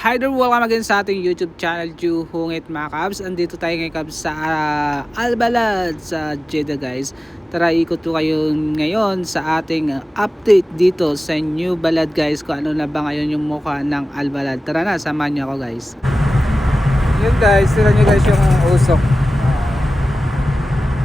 Hi there, welcome again sa ating YouTube channel, Juhungit mga kabs. Andito tayo ngayon kabs sa Albalad sa Jeddah guys. Tara, ikot ko kayo ngayon sa ating update dito sa New Balad guys. Kung ano na ba ngayon yung mukha ng Albalad. Tara na, samahan niyo ako guys. Yun guys, tira nyo guys yung usok.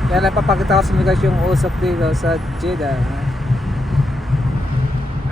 Kaya napapakita ko sa inyo guys yung usok dito sa Jeddah.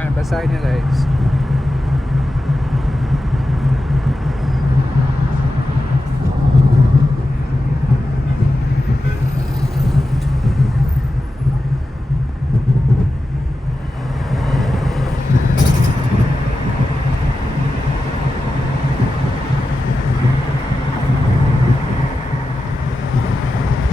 Ayan, basahin nyo guys.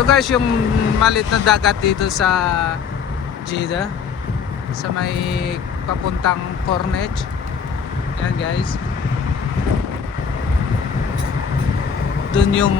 Ito guys yung malit na dagat dito sa Jeddah, sa may papuntang Corniche. Yan guys, dun yung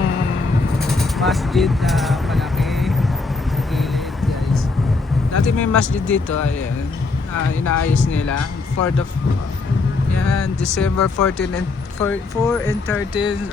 masjid na malaki sa gilid guys. Dati may masjid dito, ayan, inaayos nila for the yan, December 14 and 4 and 13.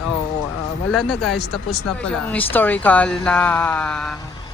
Wala na guys, tapos na pala. Yung historical na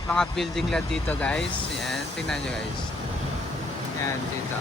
mga building lang dito guys. Yan, tingnan nyo guys. Yan, dito.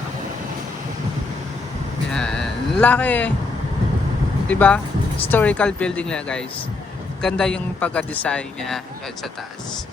Yan, laki. Diba? Historical building lang guys. Ganda yung pagka-design niya. Yan sa taas.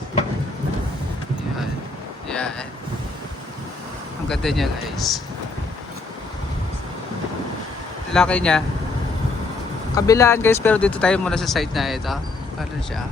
Yan. Yan. Ang ganda niya guys. Laki niya. Kabilaan guys, pero dito tayo muna sa side na ito. Ano siya?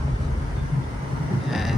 Yan.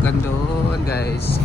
Gandun guys.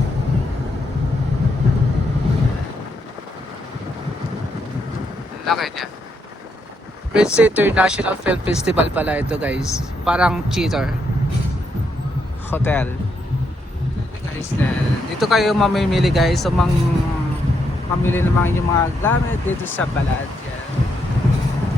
Laki niya. Red Sea International Film Festival pala ito guys. Parang Cheater Hotel guys. Dito kayo mamimili guys. So mamili naman yung mga gamit dito sa Balad. Yan.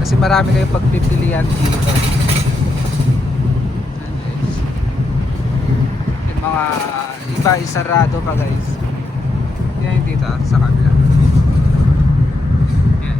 Kasi marami kayong pagpipilian dito. Yan guys. Yung mga iba isarado pa guys. Yan dito sa kabila. Yan.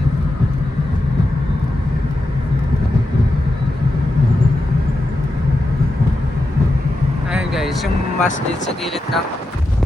Ayan guys, yung masjid sa gilid ng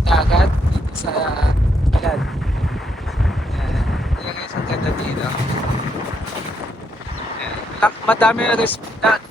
dagat dito sa Balad. Ang ganda dito. Madami na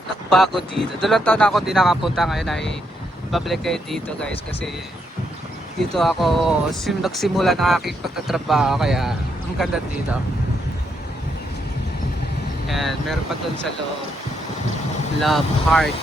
nagbago dito. Dalawang taon na ako hindi nakapunta, ngayon ay babalik kayo dito guys, kasi dito ako nagsimula ng aking pagtatrabaho, kaya ang ganda dito. And meron pa dun sa loob, Love Heart.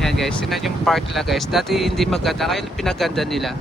Yan guys, tinan yung park nila guys. Dati hindi maganda, kaya pinaganda nila.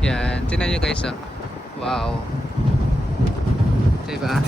Yan, tinan nyo guys. Wow. Diba?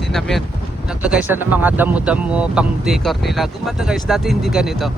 Tingnan mo yan. Naglagay sila ng mga damo-damo pang decor nila. Gumanda guys. Dati hindi ganito.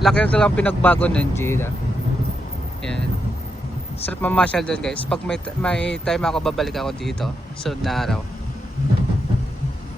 Laki na ito lang pinagbago ng Jeddah. Yan. Sarap mamasyal dun guys. Pag may time ako, babalik ako dito. Sunod na araw.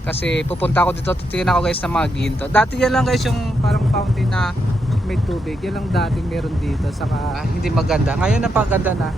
Kasi pupunta ako dito. Titignan ako guys ng mga ginto. Dati yan lang guys yung parang fountain na may tubig. Yan lang dati meron dito. Saka hindi maganda. Ngayon napaganda na.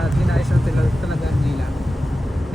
Ginayos na talaga nila.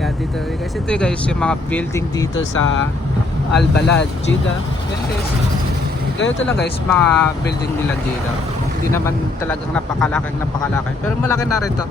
Yan dito guys, ito guys yung mga building dito sa Albalad, Jeddah. Yan guys, ganito lang guys mga building nila dito. Hindi naman talagang napakalaki, pero malaki na rin to.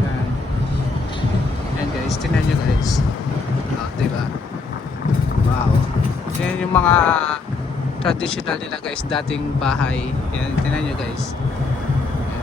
Yan, yan guys, tingnan nyo guys. Diba? Wow. Yan yung mga traditional nila guys, dating bahay. Yan, tingnan nyo guys,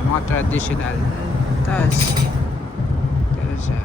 mga traditional. Tapos gano'n siya.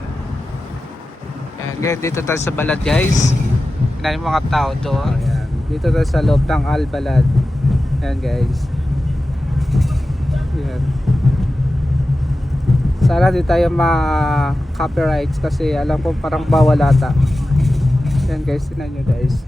Ayan, ganyan dito tayo sa Balad guys. Yan yung mga tao doon. Ayan. Dito tayo sa loob ng Albalad. Ayan guys. Ayan. Sana di tayo ma-copyrights kasi alam ko parang bawal ata. Ayan guys, tinan nyo guys.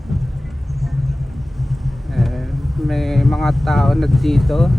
Ayan. May mga tao na dito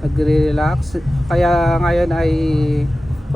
nagre-relax, kaya ngayon ay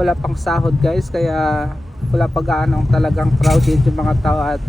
wala pang sahod guys, kaya wala pag-aanong talagang crowded yung mga tao. At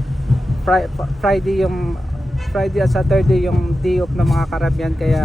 Friday at Saturday yung day off ng mga karamihan, kaya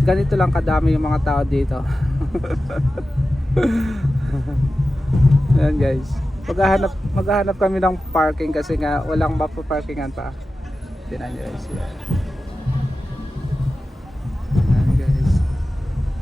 ganito lang kadami yung mga tao dito. Ayan guys. Maghahanap kami ng parking kasi nga walang mapaparkingan pa. Tingnan nyo guys. Ayan guys.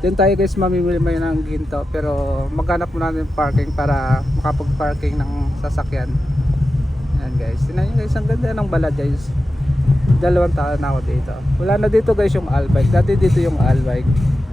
Diyan tayo guys mamimili ng ginto pero maghanap muna ng parking para makapag-parking ng sasakyan. Ayan guys. Tingnan nyo guys, ang ganda ng balad guys. 2 taon na ako dito. Wala na dito guys yung Albike. Dati dito yung Albike.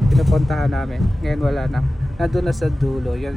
Pinupuntahan namin. Ngayon wala na. Nandun na sa dulo. Yan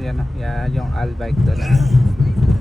yung Albike doon na.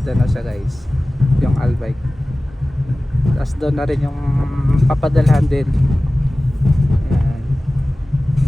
Doon na siya guys. Yung Albike. Tapos doon na rin yung papadalhan din. Ayan.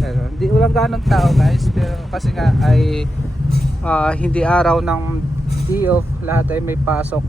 Pero hindi walang ganong tao guys. Pero kasi nga ay hindi araw ng day-off. Lahat ay may pasok.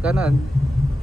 Ganon.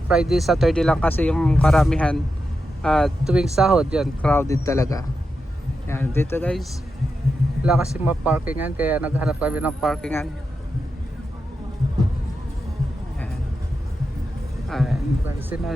Friday, Saturday lang kasi yung karamihan. Tuwing sahod yan, crowded talaga. Yan, dito guys. Wala kasi maparkingan kaya naghanap kami ng parkingan. Yan. Ayan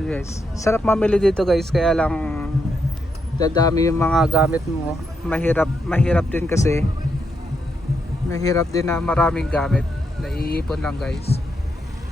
guys, sarap mamili dito guys, kaya lang dadami yung mga gamit mo. Mahirap din kasi. Mahirap din na maraming gamit. Naiipon lang guys.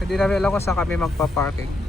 Hindi namin alam kung saan kami magpa-parking.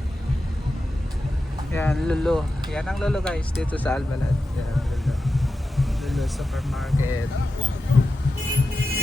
Yan, Lulu. Yan ang Lulu guys dito sa Albalad. Yan, Lulu. Lulu Supermarket.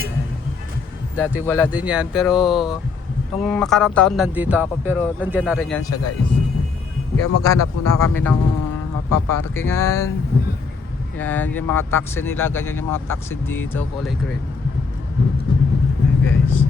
Yan. Dati wala din yan pero nung nakarang taon nandito ako pero nandiyan na rin yan siya guys. Kaya maghanap muna kami ng mapaparkingan. Yan, yung mga taxi nila, ganyan yung mga taxi dito, kulay green. Yan guys.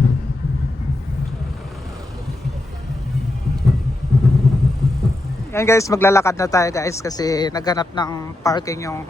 Yan guys, maglalakad na tayo guys kasi naghanap ng parking yung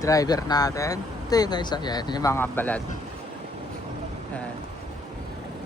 driver natin. Ito yun guys, ayan, yung mga balad. Ayan.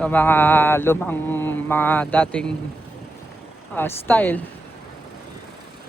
Yung mga lumang mga dating style.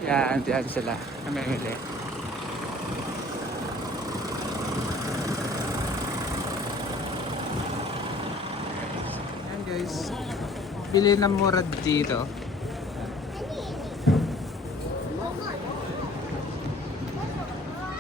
Yan, diyan sila namimili. Yan guys, bili ng mura dito.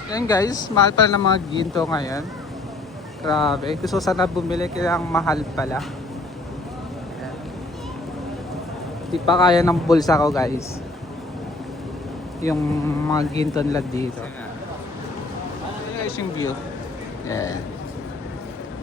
Yan guys, mahal pala ng mga ginto ngayon. Grabe, gusto sana bumili kaya ang mahal pala. Ayan. Di pa kaya ng bulsa ko guys. Yung mga ginto nila dito. Ayan guys yung view. Yeah.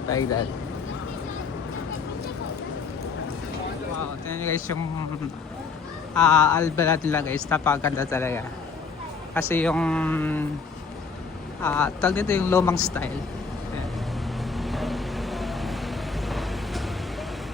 Like that. Wow, tingnan nyo guys yung Albalad nila guys, napakaganda talaga. Kasi yung tag nito yung lumang style.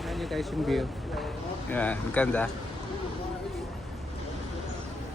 Ayan nyo guys yung view. Yan, ganda.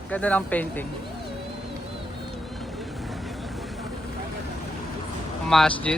Ganda ng painting. Masjid.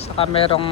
Saka merong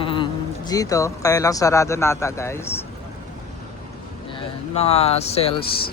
dito, kaya lang sarado nata guys. Yan, mga sales.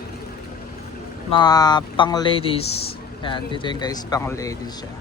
Mga pang ladies. Yan, dito yung guys, pang ladies siya.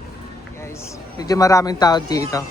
Guys, medyo maraming tao dito.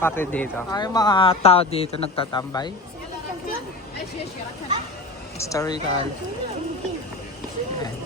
Pati dito. Yung mga tao dito nagtatambay. Historical. Yan.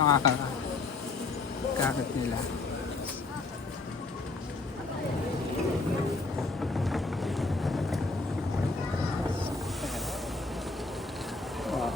Mga gamit nila. Wow.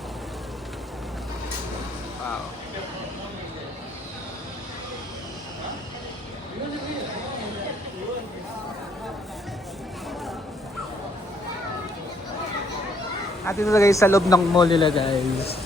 At dito guys sa loob ng mall nila guys.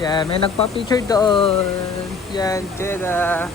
Yan, may nagpa-picture doon. Yan, Jeddah.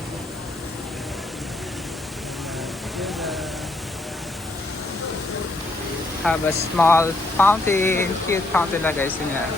Have a small fountain. Cute fountain na guys. Yan.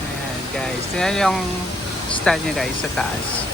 Ayan guys. Yan yung stand niya guys sa taas.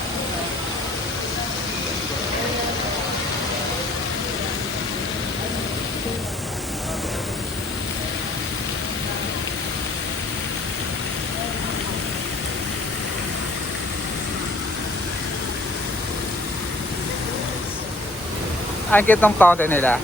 Ang cute ng fountain nila.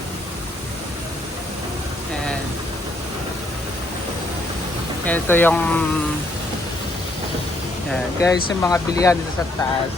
And Ito yung yan, guys, yung mga bilihan dito sa taas.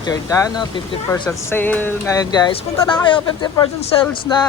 Giordano, 50% sale. Ngayon guys, punta na kayo, 50% sales na.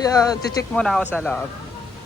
Yan, titik muna ako sa loob.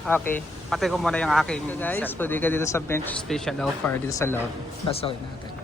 Okay, pati ko muna yung aking guys. Pwede ka dito sa bench special offer dito sa loob. Pasokin natin.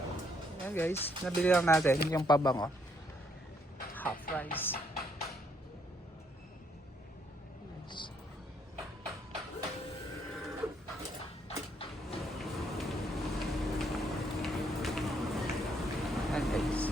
Yan guys, nabili lang natin yung pabango. Half price.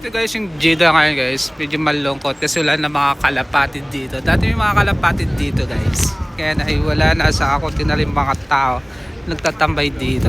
Ito guys yung Jeddah ngayon guys, medyo malungkot kasi wala na mga kalapatid dito. Dati may mga kalapatid dito guys, kaya wala na sa ako tinalim mga tao nagtatambay dito.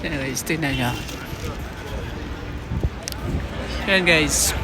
Yan guys, tingnan nyo. Yan guys,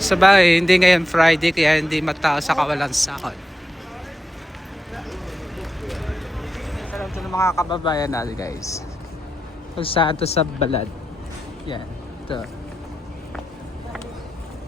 sabay hindi ngayon Friday kaya hindi matao sa kawalan sakot. Ito ng mga kababayan natin guys, kung saan to sa balad. Yan, ito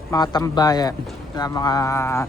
mga tambayan na mga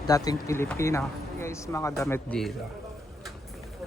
dating Pilipino guys, mga damit dito.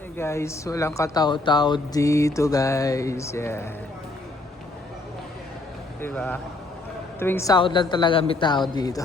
Hey guys, walang katao-tao dito guys. Yan, diba? Tuwing sahod lang talaga may tao dito.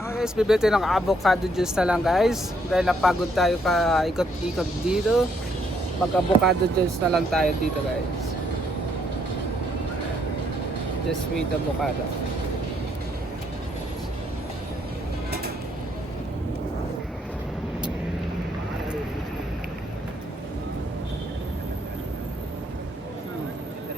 Okay guys, bibili tayo ng avocado juice na lang guys, dahil napagod tayo pa ikot-ikot dito. Mag avocado juice na lang tayo dito guys. Just sweet avocado.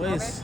Wes.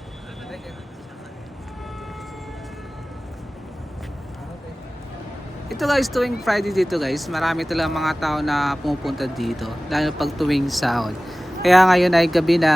Ito guys, tuwing Friday dito guys, marami talaga mga tao na pumupunta dito, lalo pag tuwing sahod. Kaya ngayon ay gabi na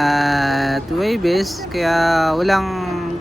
Huwebes, kaya walang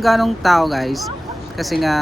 ganong tao guys. Kasi nga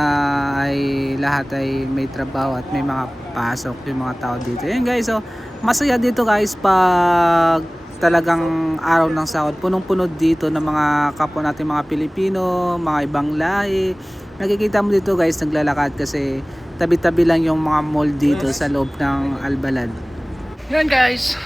ay lahat ay may trabaho at may mga pasok yung mga tao dito. Yan guys, so masaya dito guys pag talagang araw ng sahod. Punong-puno dito ng mga kapwa natin mga Pilipino, mga ibang lahi. Nakikita mo dito guys, naglalakad kasi tabi-tabi lang yung mga mall dito sa loob ng Albalad. Yan guys,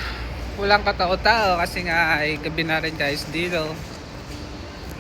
walang katao-tao kasi nga ay gabi na rin guys dito.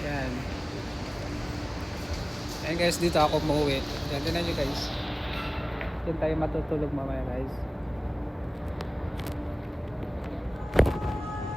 Yan. Yan guys, dito ako umuwi. Yan, tinan nyo guys. Yan tayo matutulog mamaya guys.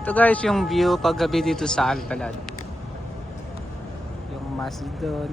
Ito guys yung view paggabi dito sa Albalad. Yung masjid doon.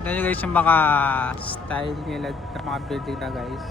Tignan nyo guys yung mga style nila ng mga building na guys.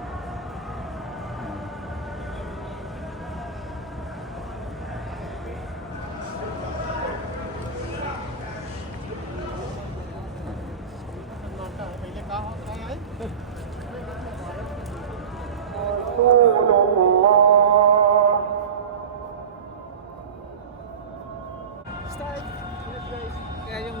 Kaya yung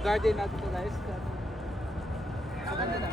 garden natin to guys. Maganda na.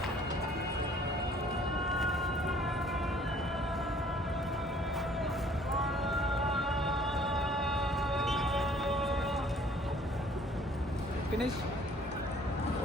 Finish.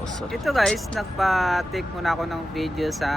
Ito guys, nagpa-take muna ako ng video sa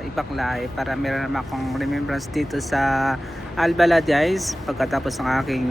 ibang lahi para meron naman akong remembrance dito sa Albalad guys pagkatapos ng aking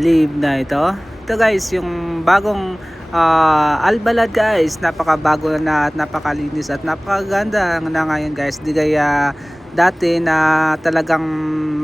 leave na ito. Ito guys, yung bagong Albalad guys, napakabago na at napakalinis at napakaganda na ngayon guys. Di gaya dati na talagang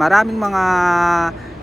maraming mga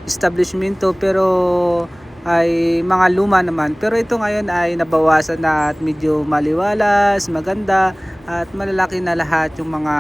establishmento pero ay mga luma naman. Pero ito ngayon ay nabawasan na at medyo maliwalas, maganda at malalaki na lahat yung mga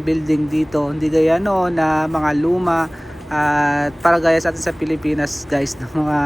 building dito. Hindi gaya noon na mga luma at para gaya sa atin sa Pilipinas guys, ng mga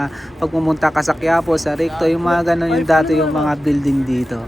pagpumunta ka sa Quiapo, sa Recto, yung mga ganun yung dati yung mga building dito.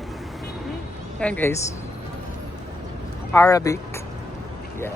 Ayan guys, Arabic. Yeah.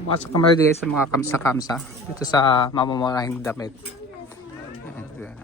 Pumasok naman guys sa mga kamsa-kamsa dito sa mamamurahing damit. Ayan.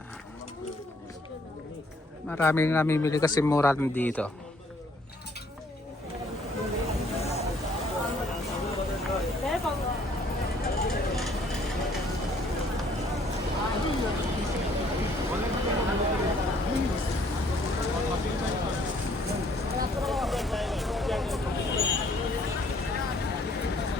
Maraming namimili kasi mura dito.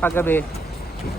Paggabi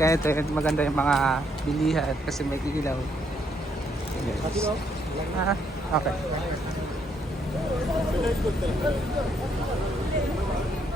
kaya ito maganda yung mga bilihan kasi may ilaw. Okay.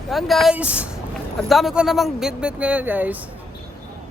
Yan guys, ang dami ko namang bit-bit ngayon guys.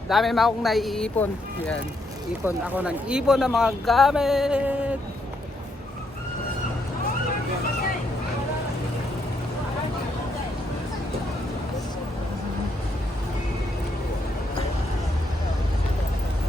Dami naman akong naiipon. Yan, ipon ako ng ipon ng mga gamit.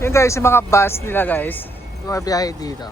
Yun guys, yung mga bus nila guys, bumabiyahe dito.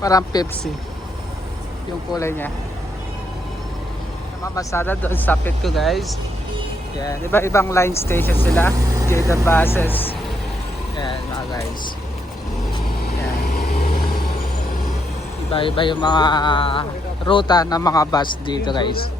Parang Pepsi yung kulay niya. Namamasada doon sa pit ko guys. Yan, iba-ibang line station sila. Jeddah buses. Yan mga guys. Yan. Iba-iba yung mga ruta ng mga bus dito guys.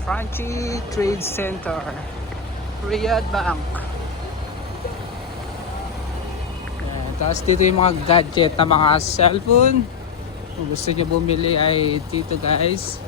Franchi Trade Center, Riyadh Bank. Yan. Tapos dito yung mga gadget na mga cellphone. Kung gusto nyo bumili ay dito guys.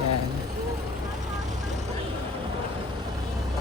Yan.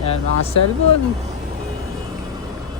Yan mga cellphone.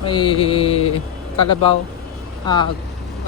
May kalabaw.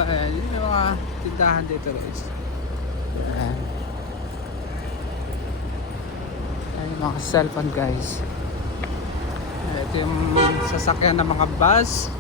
Yung mga tindahan dito guys. Yan. Mga cellphone guys. Ito yung sasakyan ng mga bus.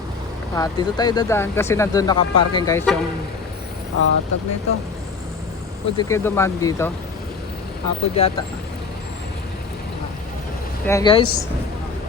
Dito tayo dadaan kasi nandun nakaparking guys yung tag nito. Pwede kayo dumaan dito. Pwede yata. Yan guys,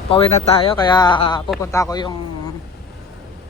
pauwi na tayo kaya pupunta ko yung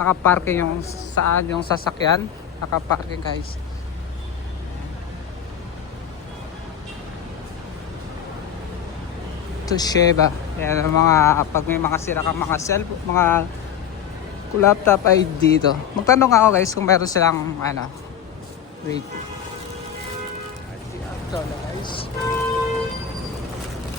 nakaparking yung saan yung sasakyan. Nakaparking guys. Sheba. Yan ang mga pag may mga sira kang mga cellphone, mga laptop ay dito. Magtanong ako guys kung meron silang ano. Wait. Ito guys.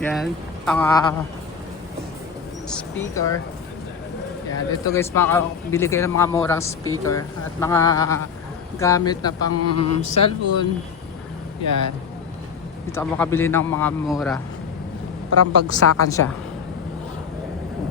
Yan ang speaker. Yan, ito guys, makabili kayo ng mga murang speaker at mga gamit na pang cellphone. Yan. Dito ka makabili ng mga mura. Parang bagsakan siya.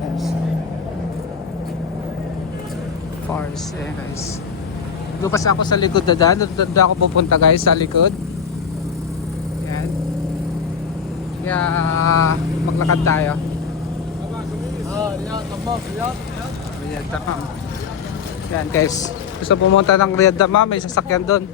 Yes. Force, guys. Lupas ako sa likod na daan. Doon ako pupunta guys sa likod. Yan. Kaya maglakad tayo. Riyadh Dammam. Yan guys, gusto pumunta ng Riyadh Dammam, may sasakyan doon.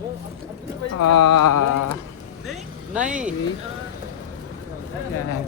Yan.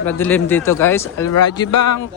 Madilim dito guys, Al Rajhi Bank.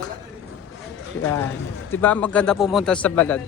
Yan. Diba maganda pumunta sa balad.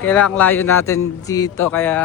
Kailangan layo natin dito kaya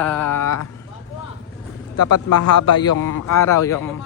dapat mahaba yung araw, yung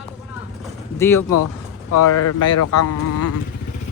diyo mo or mayroon kang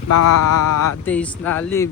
mga days na leave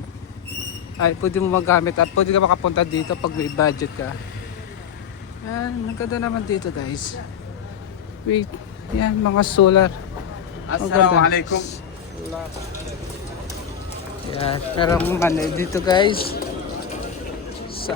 ay pwede mo magamit at pwede ka makapunta dito pag may budget ka. Yan, maganda naman dito guys. Wait, yan mga solar. Assalamualaikum. Yan, merong manay dito guys. Sa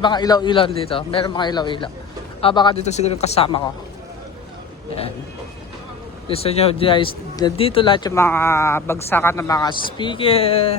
mga ilaw-ilaw dito. Meron mga ilaw-ilaw. Baka dito siguro yung kasama ko. Yan. Gusto nyo guys, dito lahat yung mga bagsakan ng mga speaker.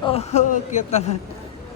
Oh, cute naman.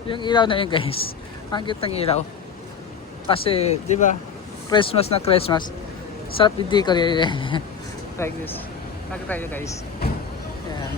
Yung ilaw na yun guys. Ang cute ng ilaw. Kasi, di ba, Christmas na Christmas. Sarap i-decor yun. Like this. Nakita nyo guys. Yan.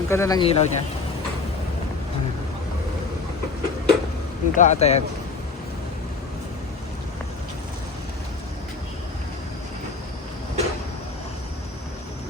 Ang ganda ng ilaw niya. Dito ata yan.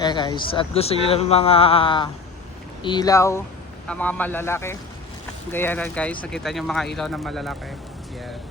Okay guys, at gusto nyo ng mga ilaw na mga malalaki. Gaya na guys, nakita nyo mga ilaw na malalaki. Yan.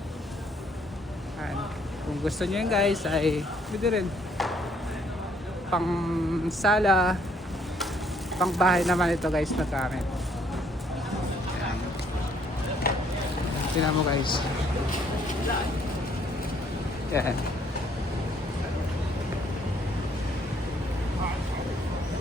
Yan. Kung gusto nyo yun guys, ay pwede rin. Pang sala, pang bahay naman ito guys na gamit. Yan. Tingnan mo guys. Yan.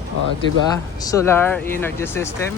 Oh, di ba? Solar energy system.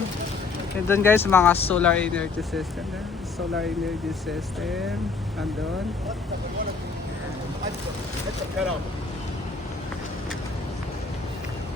And doon guys, mga solar energy system. Solar energy system. Andun.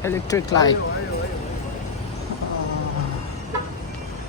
Electric light.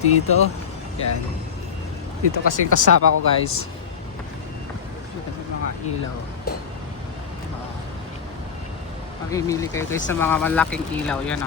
Dito. Yan. Dito kasi kasama ko guys. Dito may mga ilaw. Mamimili kayo guys sa mga malaking ilaw. Yan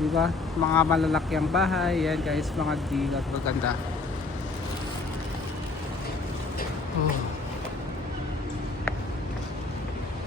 diba? Mga malalaki ang bahay. Yan guys, mga dilat maganda.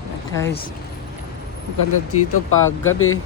Yan guys, maganda dito pag gabi.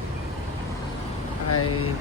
Ay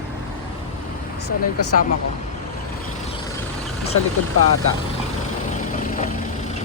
sana yung kasama ko sa likod pa ata.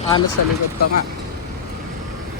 Ano sa likod pa nga.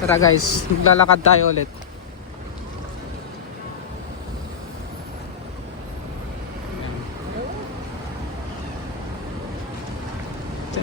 Tara guys, maglalakad tayo ulit.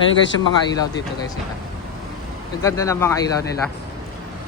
Ayun guys yung mga ilaw dito guys. Ang ganda ng mga ilaw nila.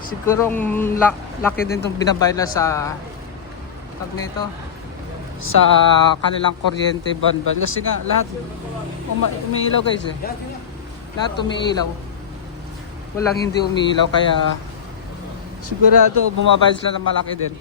Sigurong laki din itong binabayad nila sa tag nito, sa kanilang kuryente ban-ban. Kasi nga lahat umiilaw guys eh. Lahat umiilaw. Walang hindi umiilaw kaya sigurado bumabayad sila ng malaki din.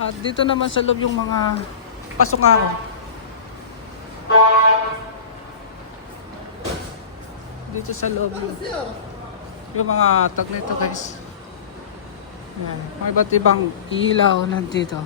At dito naman sa loob yung mga pasok nga ako. Dito sa loob yung mga tag nito guys. Yan. May iba't ibang ilaw nandito.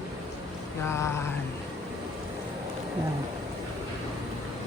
Yan. Yan.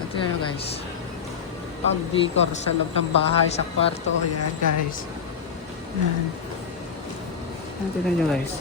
Ito yan guys. Pag-decor sa loob ng bahay, sa kwarto. Yan guys. Yan. Yan, tignan nyo guys.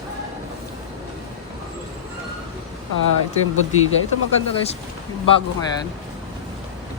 Ito yung bodega. Ito maganda guys. Bago ngayon.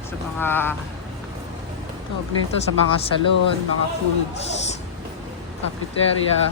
Sa mga tawag nito, sa mga salon, mga foods, cafeteria,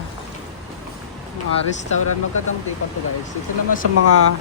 mga restaurant. Magandang decor to guys. Ito naman sa mga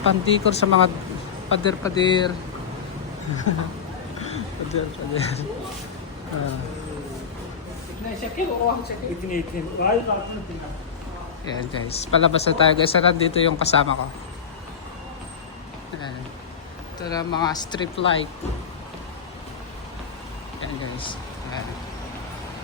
pandikor, sa mga pader-pader. Pader-pader. Ayan guys, palabas na tayo guys. Nandito yung kasama ko. Ayan. Ito na mga strip light. Ayan guys. Ayan.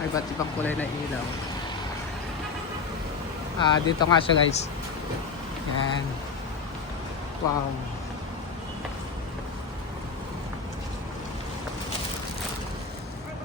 Ay ba't ibang kulay na ilaw. Dito nga siya guys. Ayan. Wow.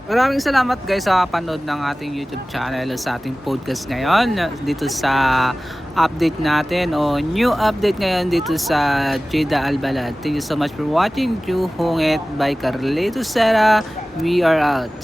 Maraming salamat guys sa panood ng ating YouTube channel, sa ating podcast ngayon dito sa update natin o new update ngayon dito sa Jeddah Albalad. Thank you so much for watching. Juhongit by Carleto Serra. We are out.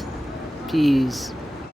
Peace.